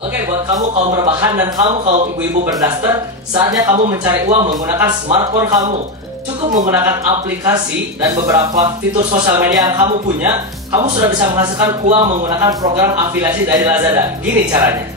Oke, buat kamu kaum rebahan dan kamu kaum ibu-ibu berdaster, saatnya kamu mencari uang menggunakan smartphone kamu. Cukup menggunakan aplikasi dan beberapa fitur sosial media yang kamu punya, kamu sudah bisa menghasilkan uang menggunakan program afiliasi dari Lazada. Gini caranya.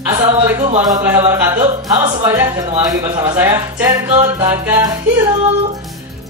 Assalamualaikum warahmatullahi wabarakatuh. Halo semuanya, ketemu lagi bersama saya Cenko Takahiro.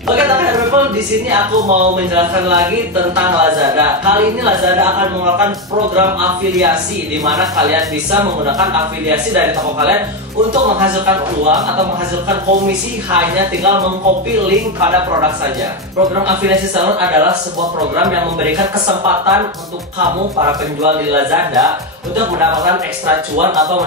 Oke teman-teman people, di sini aku mau menjelaskan lagi tentang Lazada. Kali ini Lazada akan mengeluarkan program afiliasi di mana kalian bisa menggunakan afiliasi dari toko kalian untuk menghasilkan uang atau menghasilkan komisi hanya tinggal mengcopy link pada produk saja. Program afiliasi seller adalah sebuah program yang memberikan kesempatan untuk kamu para penjual di Lazada untuk mendapatkan ekstra cuan atau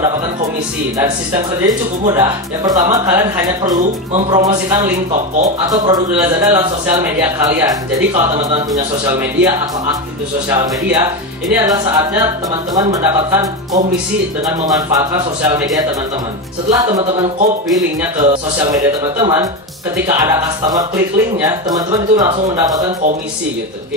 mendapatkan komisi. Dan sistem kerjanya cukup mudah. Yang pertama, kalian hanya perlu mempromosikan link toko atau produk di Lazada dalam sosial media kalian. Jadi kalau teman-teman punya sosial media atau aktif di sosial media, ini adalah saatnya teman-teman mendapatkan komisi dengan memanfaatkan sosial media teman-teman. Setelah teman-teman copy linknya ke sosial media teman-teman, ketika ada customer klik linknya, teman-teman itu langsung mendapatkan komisi gitu. Oke,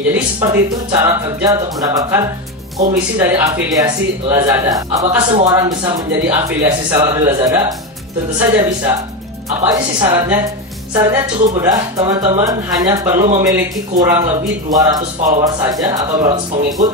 jadi seperti itu cara kerja untuk mendapatkan komisi dari afiliasi Lazada. Apakah semua orang bisa menjadi afiliasi seller di Lazada? Tentu saja bisa. Apa aja sih syaratnya? Syaratnya cukup mudah, teman-teman hanya perlu memiliki kurang lebih 200 follower saja atau 200 pengikut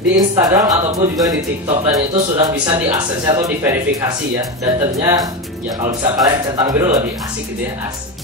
di Instagram ataupun juga di TikTok, dan itu sudah bisa diakses atau diverifikasi ya. Dan tentunya ya kalau bisa kalian centang biru lebih asik gitu ya, asik.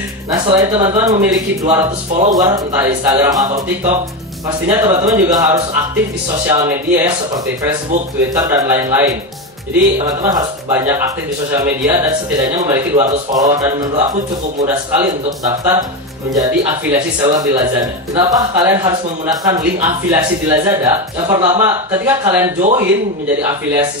Nah, selain teman-teman memiliki 200 follower entah Instagram atau TikTok, pastinya teman-teman juga harus aktif di sosial media ya, seperti Facebook, Twitter, dan lain-lain. Jadi teman-teman harus banyak aktif di sosial media dan setidaknya memiliki 200 follower. Dan menurut aku cukup mudah sekali untuk daftar menjadi afiliasi seller di Lazada. Kenapa kalian harus menggunakan link afiliasi di Lazada? Yang pertama, ketika kalian join menjadi afiliasi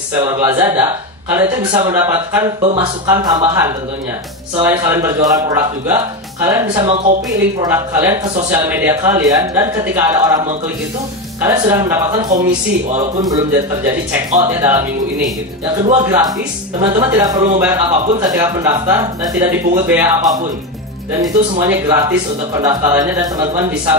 seller Lazada, kalian itu bisa mendapatkan pemasukan tambahan tentunya. Selain kalian berjualan produk juga, kalian bisa mengcopy link produk kalian ke sosial media kalian, dan ketika ada orang mengklik itu, kalian sudah mendapatkan komisi walaupun belum terjadi check out ya dalam minggu ini gitu. Yang kedua, gratis. Teman-teman tidak perlu membayar apapun ketika mendaftar dan tidak dipungut biaya apapun. Dan itu semuanya gratis untuk pendaftarannya dan teman-teman bisa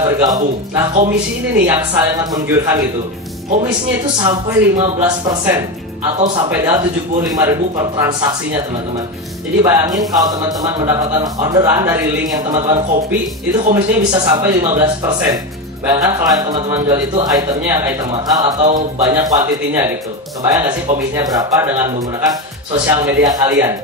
bergabung. Nah, komisi ini nih yang sangat menggiurkan gitu. Komisinya itu sampai 15% atau sampai dalam 75.000 per transaksinya teman-teman. Jadi bayangin kalau teman-teman mendapatkan orderan dari link yang teman-teman copy, itu komisinya bisa sampai 15%. Bayangkan kalau yang teman-teman jual itu itemnya yang item mahal atau banyak kuantitinya gitu. Kebayang nggak sih komisinya berapa dengan menggunakan sosial media kalian?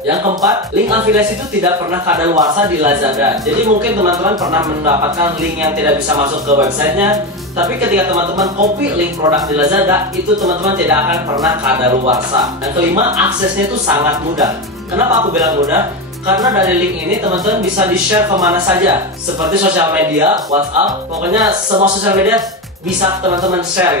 Yang keempat, link afiliasi itu tidak pernah kadaluarsa di Lazada. Jadi mungkin teman-teman pernah mendapatkan link yang tidak bisa masuk ke websitenya, tapi ketika teman-teman copy link produk di Lazada, itu teman-teman tidak akan pernah kadaluarsa. Yang kelima, aksesnya itu sangat mudah. Kenapa aku bilang mudah? Karena dari link ini teman-teman bisa di-share kemana saja, seperti sosial media, WhatsApp, pokoknya semua sosial media bisa teman-teman share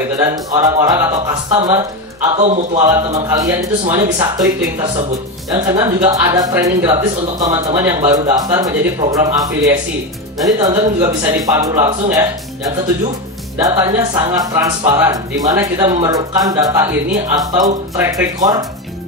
gitu. Dan orang-orang atau customer atau mutualan teman kalian itu semuanya bisa klik link tersebut. Yang keenam, juga ada training gratis untuk teman-teman yang baru daftar menjadi program afiliasi. Nanti teman-teman juga bisa dipandu langsung ya. Yang ketujuh, datanya sangat transparan, dimana kita memerlukan data ini atau track record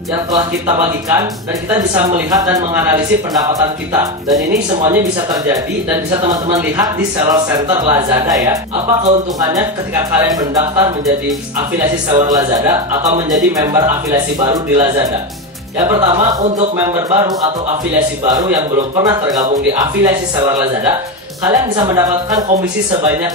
yang telah kita bagikan, dan kita bisa melihat dan menganalisis pendapatan kita. Dan ini semuanya bisa terjadi dan bisa teman-teman lihat di seller center Lazada ya. Apa keuntungannya ketika kalian mendaftar menjadi afiliasi seller Lazada atau menjadi member afiliasi baru di Lazada? Yang pertama, untuk member baru atau afiliasi baru yang belum pernah tergabung di afiliasi seller Lazada, kalian bisa mendapatkan komisi sebanyak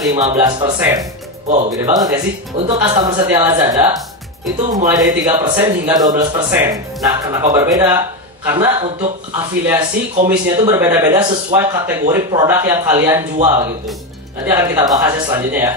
15%. Wow, gede banget ya sih? Untuk customer setia Lazada, itu mulai dari 3% hingga 12%. Nah, kenapa berbeda? Karena untuk afiliasi komisinya itu berbeda-beda sesuai kategori produk yang kalian jual gitu. Nanti akan kita bahas ya selanjutnya ya.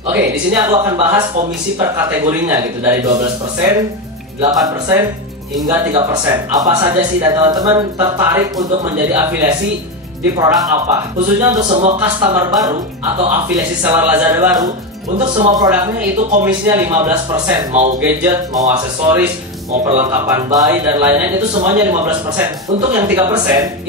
Oke, di sini aku akan bahas komisi per kategorinya gitu, dari 12%, 8% hingga 3%. Apa saja sih, dan teman-teman tertarik untuk menjadi afiliasi di produk apa? Khususnya untuk semua customer baru atau afiliasi seller Lazada baru, untuk semua produknya itu komisinya 15%. Mau gadget, mau aksesoris, mau perlengkapan bayi dan lain-lain, itu semuanya 15%. Untuk yang 3%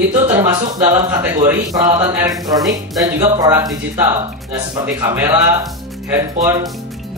itu termasuk dalam kategori peralatan elektronik dan juga produk digital. Nah, seperti kamera, handphone,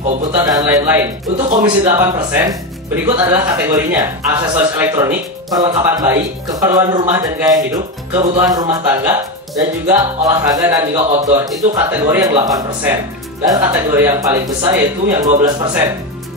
komputer dan lain-lain. Untuk komisi 8%, berikut adalah kategorinya: aksesoris elektronik, perlengkapan bayi, keperluan rumah dan gaya hidup, kebutuhan rumah tangga, dan juga olahraga dan juga outdoor. Itu kategori yang 8%. Dan kategori yang paling besar yaitu yang 12%.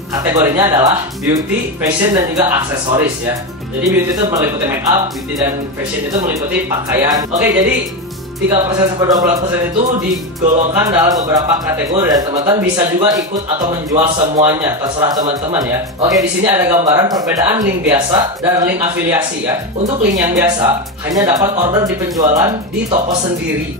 Kategorinya adalah beauty, fashion, dan juga aksesoris ya. Jadi beauty itu meliputi make up, beauty dan fashion itu meliputi pakaian. Oke, jadi 3% sampai 12% itu digolongkan dalam beberapa kategori dan teman-teman bisa juga ikut atau menjual semuanya, terserah teman-teman ya. Oke, di sini ada gambaran perbedaan link biasa dan link afiliasi ya. Untuk link yang biasa hanya dapat order di penjualan di toko sendiri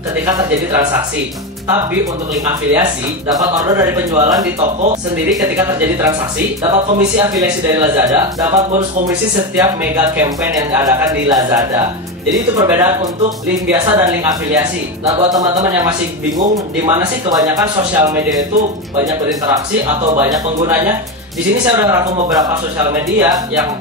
ketika terjadi transaksi. Tapi untuk link afiliasi dapat order dari penjualan di toko sendiri ketika terjadi transaksi, dapat komisi afiliasi dari Lazada, dapat bonus komisi setiap mega campaign yang diadakan di Lazada. Jadi itu perbedaan untuk link biasa dan link afiliasi. Nah, buat teman-teman yang masih bingung di mana sih kebanyakan sosial media itu banyak berinteraksi atau banyak penggunanya, di sini saya udah rangkum beberapa sosial media yang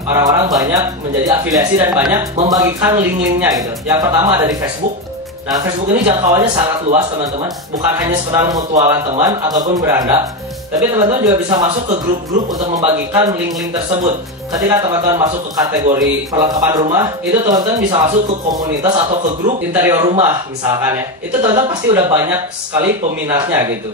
orang-orang banyak menjadi afiliasi dan banyak membagikan link-linknya gitu. Yang pertama ada di Facebook. Nah, Facebook ini jangkauannya sangat luas teman-teman, bukan hanya sekedar mutualan teman ataupun beranda, tapi teman-teman juga bisa masuk ke grup-grup untuk membagikan link-link tersebut. Ketika teman-teman masuk ke kategori perlengkapan rumah, itu teman-teman bisa masuk ke komunitas atau ke grup interior rumah misalkan ya. Itu teman-teman pasti udah banyak sekali peminatnya gitu.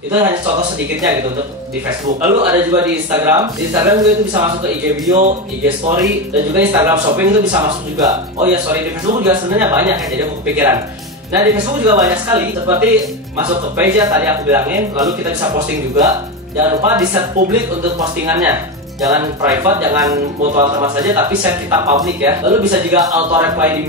Itu hanya contoh sedikitnya gitu untuk di Facebook. Lalu ada juga di Instagram. Di Instagram juga itu bisa masuk ke IG bio, IG story, dan juga Instagram shopping itu bisa masuk juga. Oh ya sorry, di Facebook juga sebenarnya banyak ya, jadi aku kepikiran. Nah, di Facebook juga banyak sekali, seperti masuk ke page ya tadi aku bilangin. Lalu kita bisa posting juga. Jangan lupa di set publik untuk postingannya. Jangan private, jangan mutual teman saja, tapi set kita public ya. Lalu bisa juga auto reply di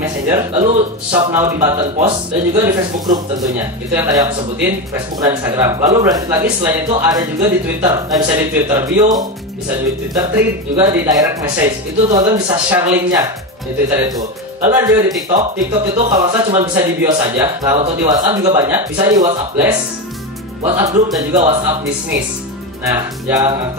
Messenger, lalu shop now di button post, dan juga di Facebook group tentunya. Itu yang tadi aku sebutin, Facebook dan Instagram. Lalu berlanjut lagi, selain itu ada juga di Twitter. Nah, bisa di Twitter bio, bisa di Twitter tweet, juga di direct message. Itu teman-teman bisa share linknya di Twitter itu. Lalu ada juga di TikTok. TikTok itu kalau saya cuma bisa di bio saja. Nah, untuk di WhatsApp juga banyak. Bisa di WhatsApp Blast, WhatsApp Group, dan juga WhatsApp Business. Nah, yang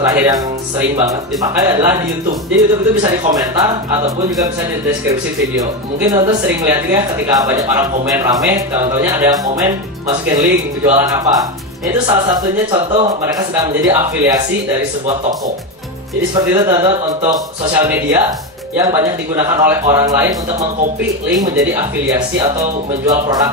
terakhir yang sering banget dipakai adalah di YouTube. Jadi YouTube itu bisa di komentar ataupun juga bisa di deskripsi video. Mungkin teman-teman sering lihat juga ya ketika banyak orang komen rame, contohnya ada yang komen masukin link jualan apa. Nah, itu salah satunya contoh mereka sedang menjadi afiliasi dari sebuah toko. Jadi seperti itu teman-teman untuk sosial media yang banyak digunakan oleh orang lain untuk mengcopy link menjadi afiliasi atau menjual produk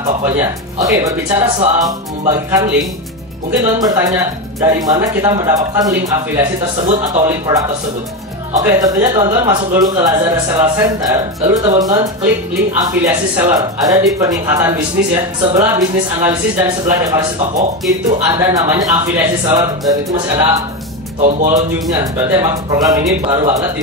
tokonya. Oke, berbicara soal membagikan link, mungkin teman bertanya dari mana kita mendapatkan link afiliasi tersebut atau link produk tersebut. Oke, tentunya teman-teman masuk dulu ke Lazada Seller Center, lalu teman-teman klik link afiliasi seller. Ada di peningkatan bisnis ya, sebelah bisnis analisis dan sebelah dekorasi toko itu ada namanya afiliasi seller, dan itu masih ada tombol new-nya. Berarti emang program ini baru banget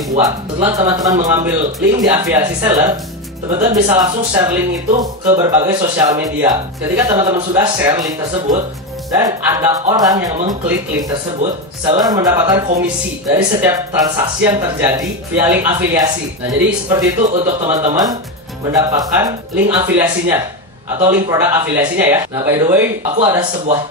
dibuat. Setelah teman-teman mengambil link di afiliasi seller, teman-teman bisa langsung share link itu ke berbagai sosial media. Ketika teman-teman sudah share link tersebut dan ada orang yang mengklik link tersebut, seller mendapatkan komisi dari setiap transaksi yang terjadi via link afiliasi. Nah, jadi seperti itu untuk teman-teman mendapatkan link afiliasinya atau link produk afiliasinya ya. Nah, by the way, aku ada sebuah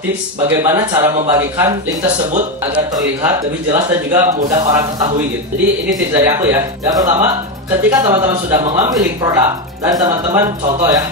tips bagaimana cara membagikan link tersebut agar terlihat lebih jelas dan juga mudah orang ketahui gitu. Jadi ini tips dari aku ya. Yang pertama, ketika teman-teman sudah mengambil link produk dan teman-teman contoh ya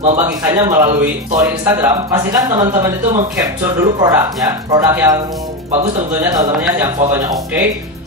membagikannya melalui story Instagram, pastikan teman-teman itu meng-capture dulu produknya, produk yang bagus tentunya teman-temannya, yang fotonya oke.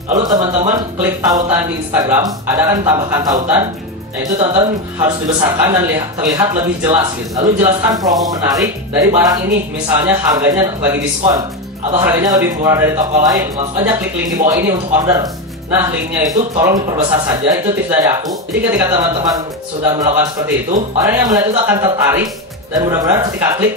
Lalu teman-teman klik tautan di Instagram, ada kan tambahkan tautan. Nah, itu teman-teman harus dibesarkan dan terlihat lebih jelas gitu. Lalu jelaskan promo menarik dari barang ini, misalnya harganya lagi diskon atau harganya lebih murah dari toko lain. Langsung aja klik link di bawah ini untuk order. Nah, linknya itu tolong diperbesar saja, itu tips dari aku. Jadi ketika teman-teman sudah melakukan seperti itu, orang yang melihat itu akan tertarik dan mudah-mudahan ketika klik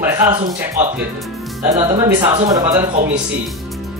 mereka langsung check out gitu. Dan teman-teman bisa langsung mendapatkan komisi.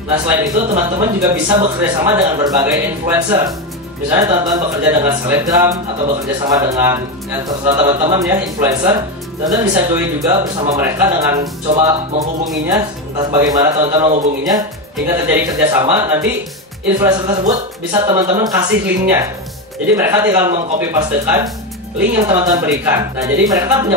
Nah, selain itu teman-teman juga bisa bekerja sama dengan berbagai influencer. Misalnya teman-teman bekerja dengan selebgram atau bekerja sama dengan yang terserah teman-teman ya, influencer. Teman-teman bisa join juga bersama mereka dengan coba menghubunginya, entah bagaimana teman-teman menghubunginya hingga terjadi kerjasama. Nanti influencer tersebut bisa teman-teman kasih linknya. Jadi mereka tinggal mengcopy pastekan link yang teman-teman berikan. Nah, jadi mereka kan punya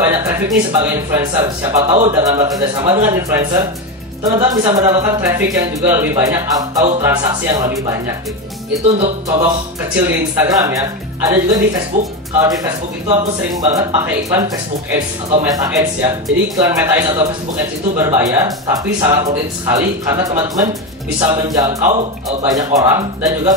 banyak traffic nih sebagai influencer. Siapa tahu dengan bekerja sama dengan influencer, teman-teman bisa mendapatkan traffic yang juga lebih banyak atau transaksi yang lebih banyak gitu. Itu untuk contoh kecil di Instagram ya. Ada juga di Facebook. Kalau di Facebook itu aku sering banget pakai iklan Facebook Ads atau Meta Ads ya. Jadi iklan Meta Ads atau Facebook Ads itu berbayar, tapi sangat worth it sekali karena teman-teman bisa menjangkau banyak orang dan juga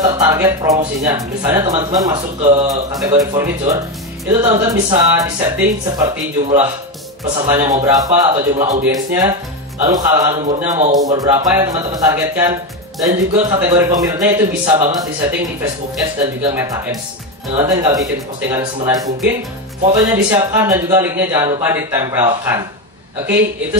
tertarget promosinya. Misalnya teman-teman masuk ke kategori furniture, itu teman-teman bisa disetting seperti jumlah pesertanya mau berapa atau jumlah audiensnya. lalu kalangan umurnya mau umur berapa yang teman-teman targetkan, dan juga kategori peminatnya itu bisa banget disetting di Facebook Ads dan juga Meta Ads. Dengan tinggal bikin postingan yang semenarik mungkin, fotonya disiapkan dan juga linknya jangan lupa ditempelkan. Oke, itu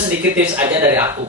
sedikit tips aja dari aku.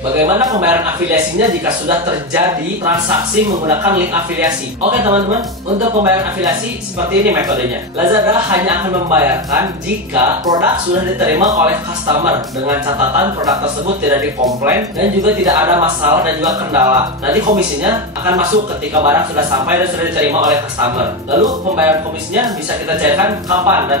Bagaimana pembayaran afiliasinya jika sudah terjadi transaksi menggunakan link afiliasi? Oke teman-teman, untuk pembayaran afiliasi seperti ini metodenya. Lazada hanya akan membayarkan jika produk sudah diterima oleh customer dengan catatan produk tersebut tidak dikomplain dan juga tidak ada masalah dan juga kendala. Nanti komisinya akan masuk ketika barang sudah sampai dan sudah diterima oleh customer. Lalu pembayaran komisinya bisa kita cairkan kapan dan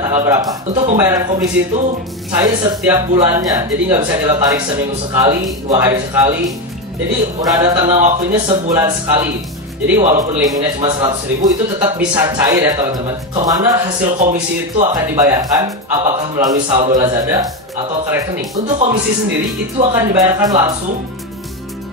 tanggal berapa? Untuk pembayaran komisi itu cair setiap bulannya, jadi nggak bisa kita tarik seminggu sekali, 2 hari sekali. Jadi udah ada tengah waktunya sebulan sekali. Jadi walaupun limitnya cuma 100.000 itu tetap bisa cair ya teman-teman. Kemana hasil komisi itu akan dibayarkan? Apakah melalui saldo Lazada atau ke rekening? Untuk komisi sendiri itu akan dibayarkan langsung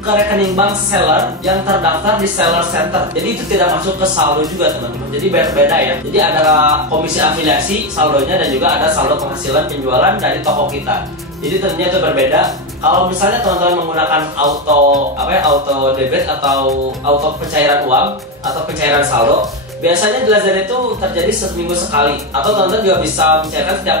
ke rekening bank seller yang terdaftar di seller center. Jadi itu tidak masuk ke saldo juga teman-teman. Jadi berbeda ya. Jadi ada komisi afiliasi saldonya dan juga ada saldo penghasilan penjualan dari toko kita. Jadi tentunya itu berbeda. Kalau misalnya teman-teman menggunakan auto debit atau auto pencairan uang atau pencairan saldo, biasanya di Lazada itu terjadi seminggu sekali, atau teman-teman juga bisa mencairkan setiap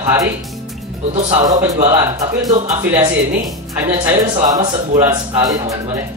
hari untuk saldo penjualan. Tapi untuk afiliasi ini hanya cair selama sebulan sekali teman-teman ya.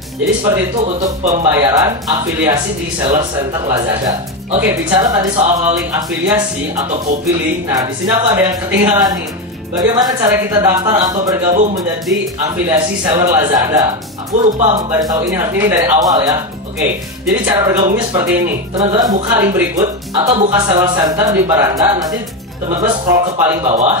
Jadi seperti itu untuk pembayaran afiliasi di seller center Lazada. Oke, bicara tadi soal link afiliasi atau copy link. Nah, di sini aku ada yang ketinggalan nih. Bagaimana cara kita daftar atau bergabung menjadi afiliasi seller Lazada? Aku lupa memberitahu ini artinya dari awal ya. Oke, jadi cara bergabungnya seperti ini. Teman-teman buka link berikut atau buka seller center di beranda. Nanti teman-teman scroll ke paling bawah.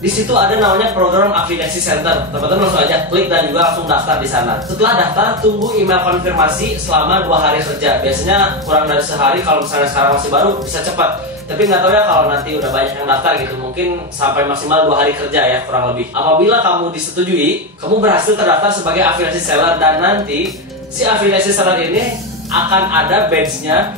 Di situ ada namanya program afiliasi center. Teman-teman langsung aja klik dan juga langsung daftar di sana. Setelah daftar, tunggu email konfirmasi selama 2 hari kerja. Biasanya kurang dari sehari, kalau misalnya sekarang masih baru bisa cepat. Tapi nggak tahu ya kalau nanti udah banyak yang daftar gitu, mungkin sampai maksimal 2 hari kerja ya kurang lebih. Apabila kamu disetujui, kamu berhasil terdaftar sebagai afiliasi seller, dan nanti si afiliasi seller ini akan ada badge-nya.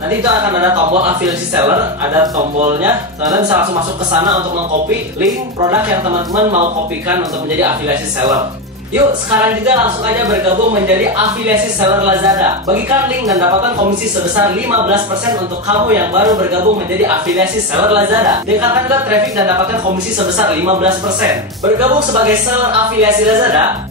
Nanti itu akan ada tombol afiliasi seller, ada tombolnya. Teman-teman bisa langsung masuk ke sana untuk mengcopy link produk yang teman-teman mau kopikan untuk menjadi afiliasi seller. Yuk, sekarang juga langsung aja bergabung menjadi afiliasi seller Lazada. Bagikan link dan dapatkan komisi sebesar 15% untuk kamu yang baru bergabung menjadi afiliasi seller Lazada. Tingkatkan juga traffic dan dapatkan komisi sebesar 15%. Bergabung sebagai seller afiliasi Lazada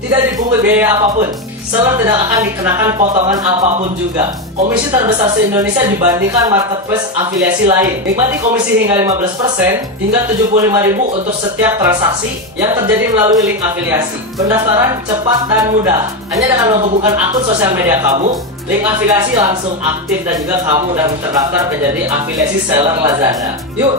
tidak dipungut biaya apapun. Seller tidak akan dikenakan potongan apapun juga. Komisi terbesar se-Indonesia dibandingkan marketplace afiliasi lain. Nikmati komisi hingga 15% hingga 75.000 untuk setiap transaksi yang terjadi melalui link afiliasi. Pendaftaran cepat dan mudah. Hanya dengan menghubungkan akun sosial media kamu, link afiliasi langsung aktif dan juga kamu udah terdaftar menjadi afiliasi seller Lazada. Yuk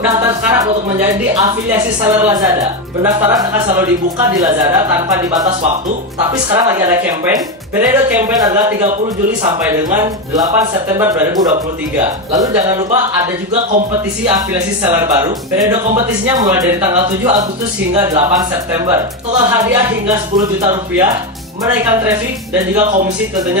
daftar sekarang untuk menjadi afiliasi seller Lazada. Pendaftaran akan selalu dibuka di Lazada tanpa dibatas waktu. Tapi sekarang lagi ada campaign. Periode campaign adalah 30 Juli sampai dengan 8 September 2023. Lalu jangan lupa ada juga kompetisi afiliasi seller baru. Periode kompetisinya mulai dari tanggal 7 Agustus hingga 8 September. Total hadiah hingga 10 juta rupiah, menaikkan traffic, dan juga komisi tentunya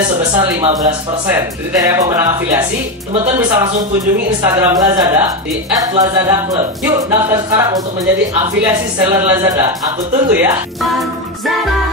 sebesar 15%. Kriteria pemenang afiliasi, teman-teman bisa langsung kunjungi Instagram Lazada di @lazadaclub. Yuk daftar sekarang untuk menjadi afiliasi seller Lazada. Aku tunggu ya. Lazada.